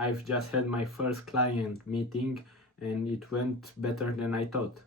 I've just had my first client meeting and it went better than I thought.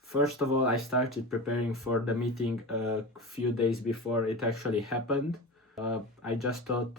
First of all, I started preparing for the meeting a few days before it actually happened. I just thought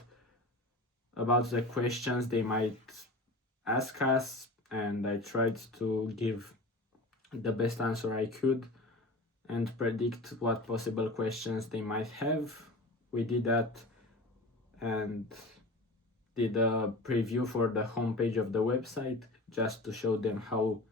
about the questions they might ask us, and I tried to give the best answer I could and predict what possible questions they might have. We did that and did a preview for the homepage of the website just to show them how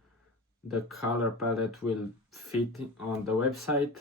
the color palette will fit on the website,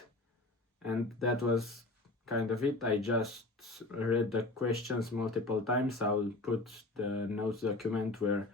and that was kind of it. I just read the questions multiple times. I'll put the notes document where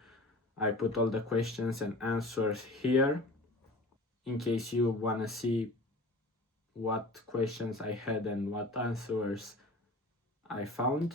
I put all the questions and answers here in case you want to see what questions I had and what answers I found.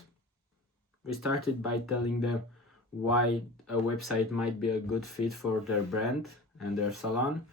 We started by telling them why a website might be a good fit for their brand and their salon,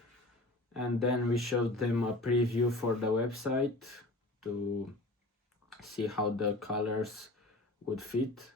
and then we showed them a preview for the website to see how the colors would fit,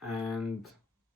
and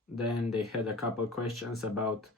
then they had a couple questions about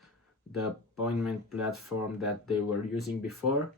the appointment platform that they were using before,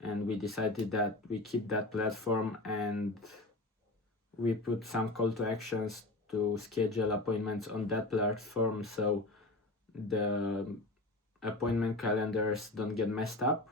and we decided that we keep that platform and we put some call to actions to schedule appointments on that platform so the appointment calendars don't get messed up.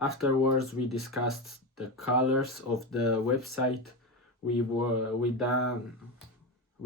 Afterwards, we discussed the colors of the website. We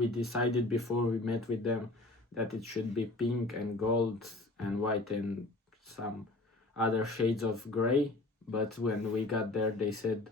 decided before we met with them that it should be pink and gold and white and some other shades of gray. But when we got there, they said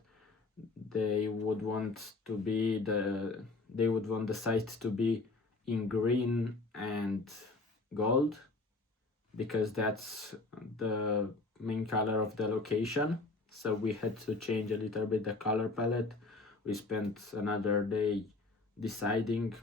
they would want the site to be in green and gold because that's the main color of the location. So we had to change a little bit the color palette. We spent another day deciding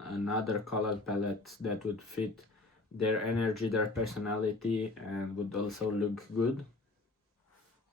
another color palette that would fit their energy, their personality, and would also look good.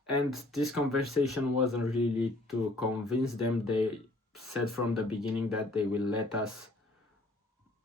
And this conversation wasn't really to convince them. They said from the beginning that they will let us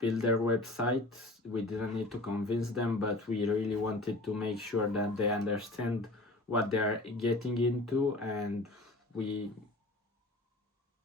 build their website. We didn't need to convince them, but we really wanted to make sure that they understand what they are getting into, and we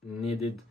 needed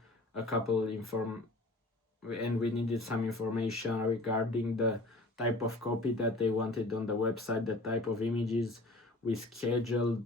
we needed some information regarding the type of copy that they wanted on the website, the type of images. We scheduled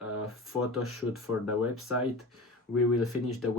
a photo shoot for the website. We will finish the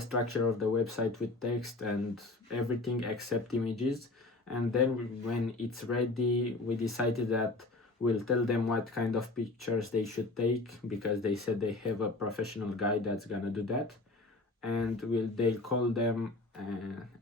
structure of the website with text and everything except images, and then when it's ready we decided that we'll tell them what kind of pictures they should take because they said they have a professional guy that's gonna do that, and they'll call them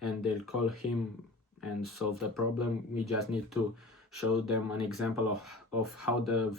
and they'll call him and solve the problem. We just need to show them an example of how the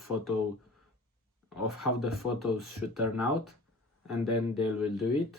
photos should turn out, and then they will do it.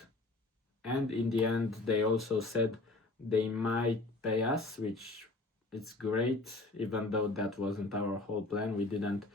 And in the end they also said they might pay us, which is great, even though that wasn't our whole plan. We didn't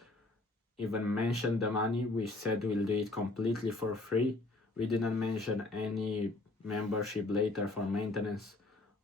even mention the money. We said we'll do it completely for free. We didn't mention any membership later for maintenance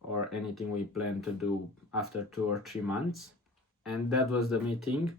or anything we plan to do after 2 or 3 months. And that was the meeting,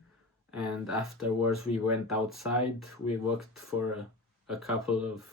and afterwards we went outside. We walked for a couple of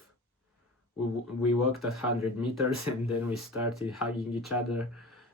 we walked 100 meters and then we started hugging each other,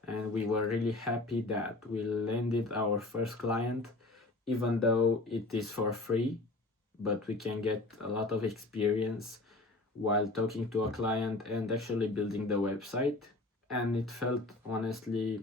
and we were really happy that we landed our first client, even though it is for free, but we can get a lot of experience while talking to a client and actually building the website. And it felt honestly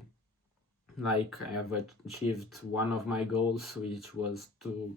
like I have achieved one of my goals, which was to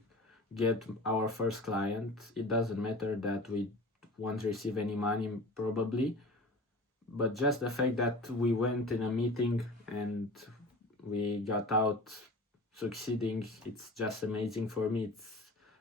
get our first client. It doesn't matter that we won't receive any money probably, but just the fact that we went in a meeting and we got out succeeding, it's just amazing for me. It's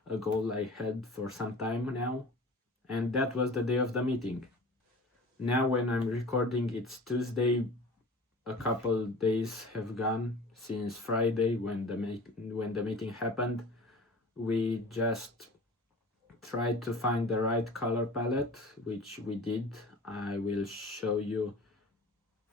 a goal I had for some time now, and that was the day of the meeting. Now when I'm recording, it's Tuesday. A couple days have gone since Friday when the meeting happened. We just tried to find the right color palette, which we did I will show you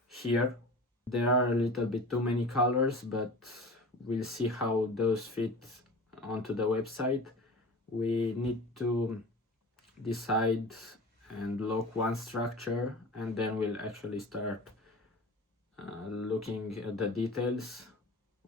here. There are a little bit too many colors, but we'll see how those fit onto the website. We need to decide and lock one structure, and then we'll actually start looking at the details.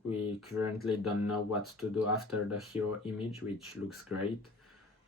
We currently don't know what to do after the hero image, which looks great.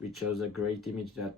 We chose a great image that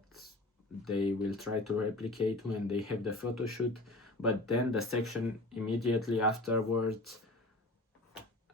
they will try to replicate when they have the photo shoot, but then the section immediately afterwards,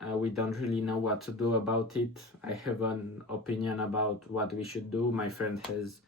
we don't really know what to do about it. I have an opinion about what we should do. My friend has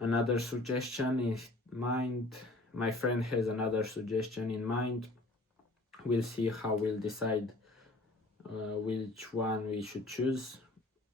another suggestion in mind. We'll see how we'll decide which one we should choose,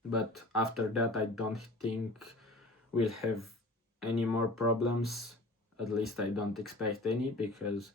but after that I don't think we'll have any more problems. At least I don't expect any, because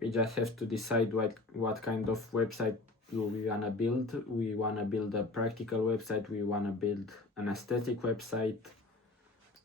we just have to decide what kind of website do we want to build. We want to build a practical website, we want to build an aesthetic website,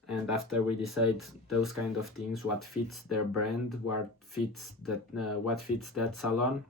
and after we decide those kind of things, what fits their brand, what fits that salon,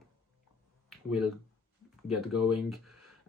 we'll get going,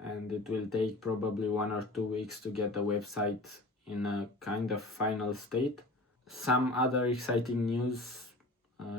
and it will take probably 1 or 2 weeks to get the website in a kind of final state. Some other exciting news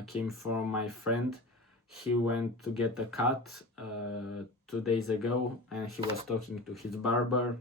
came from my friend. He went to get a cut 2 days ago, and he was talking to his barber,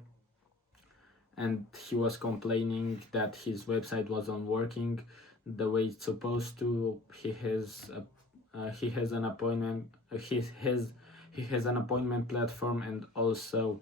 and he was complaining that his website wasn't working the way it's supposed to. He has an appointment. He has an appointment platform and also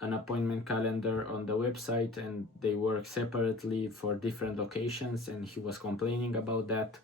an appointment calendar on the website, and they work separately for different occasions, and he was complaining about that.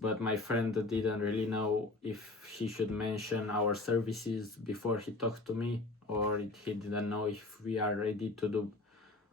But my friend didn't really know if he should mention our services before he talked to me, or he didn't know if we are ready to do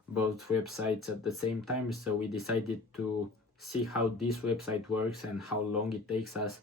both websites at the same time. So we decided to see how this website works and how long it takes us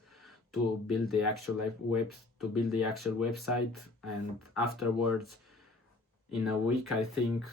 to build the actual website, and afterwards, in a week, I think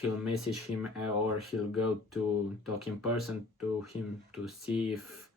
he'll message him or he'll go to talk in person to him to see if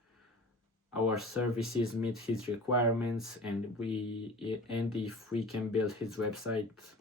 our services meet his requirements, and if we can build his website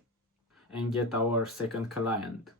and get our second client.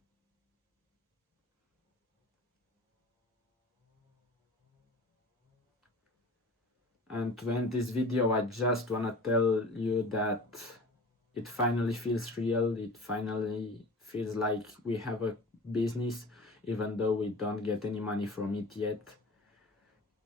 And to end this video, I just wanna tell you that it finally feels real. It finally feels like we have a business, even though we don't get any money from it yet.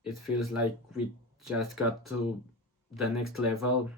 It feels like we just got to the next level.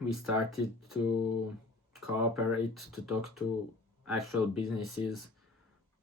We started to cooperate, to talk to actual businesses,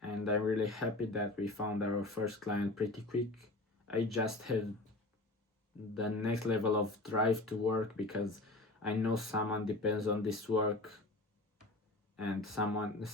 and I'm really happy that we found our first client pretty quick. I just had the next level of drive to work, because I know someone depends on this work, and somebody's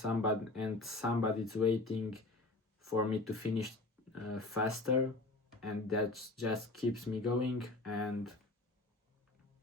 waiting for me to finish faster, and that just keeps me going. And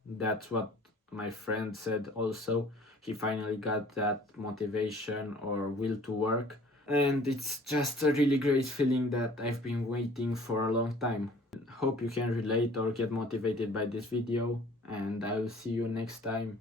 that's what my friend said also. He finally got that motivation or will to work, and it's just a really great feeling that I've been waiting for a long time. Hope you can relate or get motivated by this video, and I will see you next time,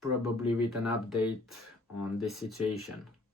probably with an update on this situation.